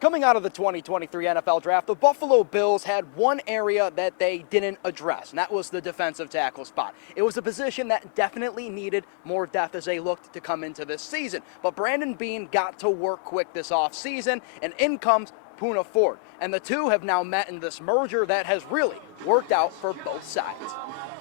Coming out of the 2023 NFL Draft, the Buffalo Bills had one area that they didn't address, and that was the defensive tackle spot. It was a position that definitely needed more depth as they looked to come into this season. But Brandon Beane got to work quick this offseason, and in comes Poona Ford. And the two have now met in this merger that has really worked out for both sides.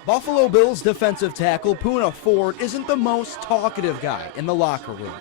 Buffalo Bills defensive tackle Puna Ford isn't the most talkative guy in the locker room.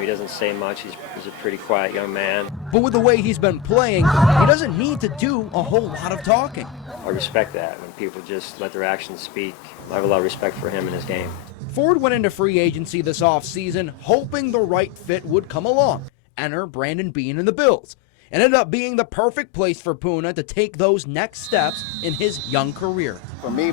He doesn't say much. He's a pretty quiet young man. But with the way he's been playing, he doesn't need to do a whole lot of talking. I respect that when people just let their actions speak. I have a lot of respect for him and his game. Ford went into free agency this offseason hoping the right fit would come along. Enter Brandon Beane and the Bills. It ended up being the perfect place for Puna to take those next steps in his young career. For me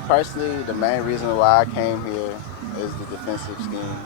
personally, the main reason why I came here is the defensive scheme.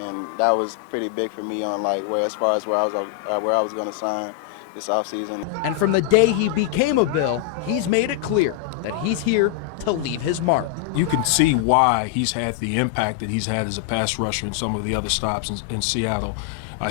And that was pretty big for me on as far as where I was going to sign this offseason. And from the day he became a Bill, he's made it clear that he's here to leave his mark. You can see why he's had the impact that he's had as a pass rusher in some of the other stops in Seattle.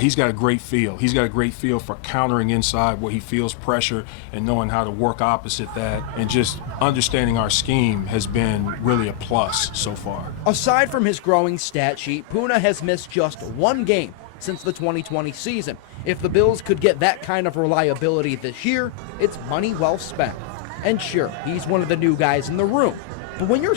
He's got a great feel. He's got a great feel for countering inside where he feels pressure and knowing how to work opposite that, and just understanding our scheme has been really a plus so far. Aside from his growing stat sheet, Puna has missed just one game since the 2020 season. If the Bills could get that kind of reliability this year, it's money well spent. And sure, he's one of the new guys in the room, but when you're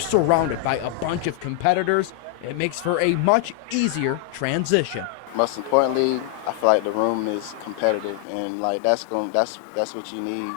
surrounded by a bunch of competitors, it makes for a much easier transition. Most importantly, I feel like the room is competitive, and that's what you need.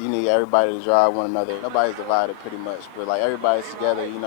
You need everybody to drive one another. Nobody's divided pretty much, but everybody's together. We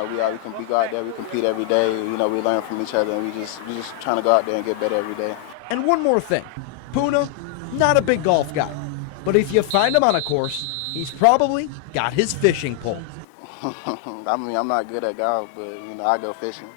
go out there, we compete every day. We learn from each other, and we just trying to go out there and get better every day. And one more thing, Puna, not a big golf guy, but if you find him on a course, he's probably got his fishing pole. I mean, I'm not good at golf, but I go fishing.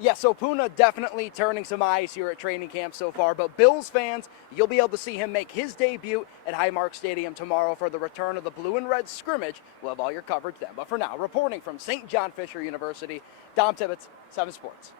Yeah, so Puna definitely turning some eyes here at training camp so far, but Bills fans, you'll be able to see him make his debut at Highmark Stadium tomorrow for the return of the Blue and Red scrimmage. We'll have all your coverage then. But for now, reporting from St. John Fisher University, Dom Tibbetts, 7 Sports.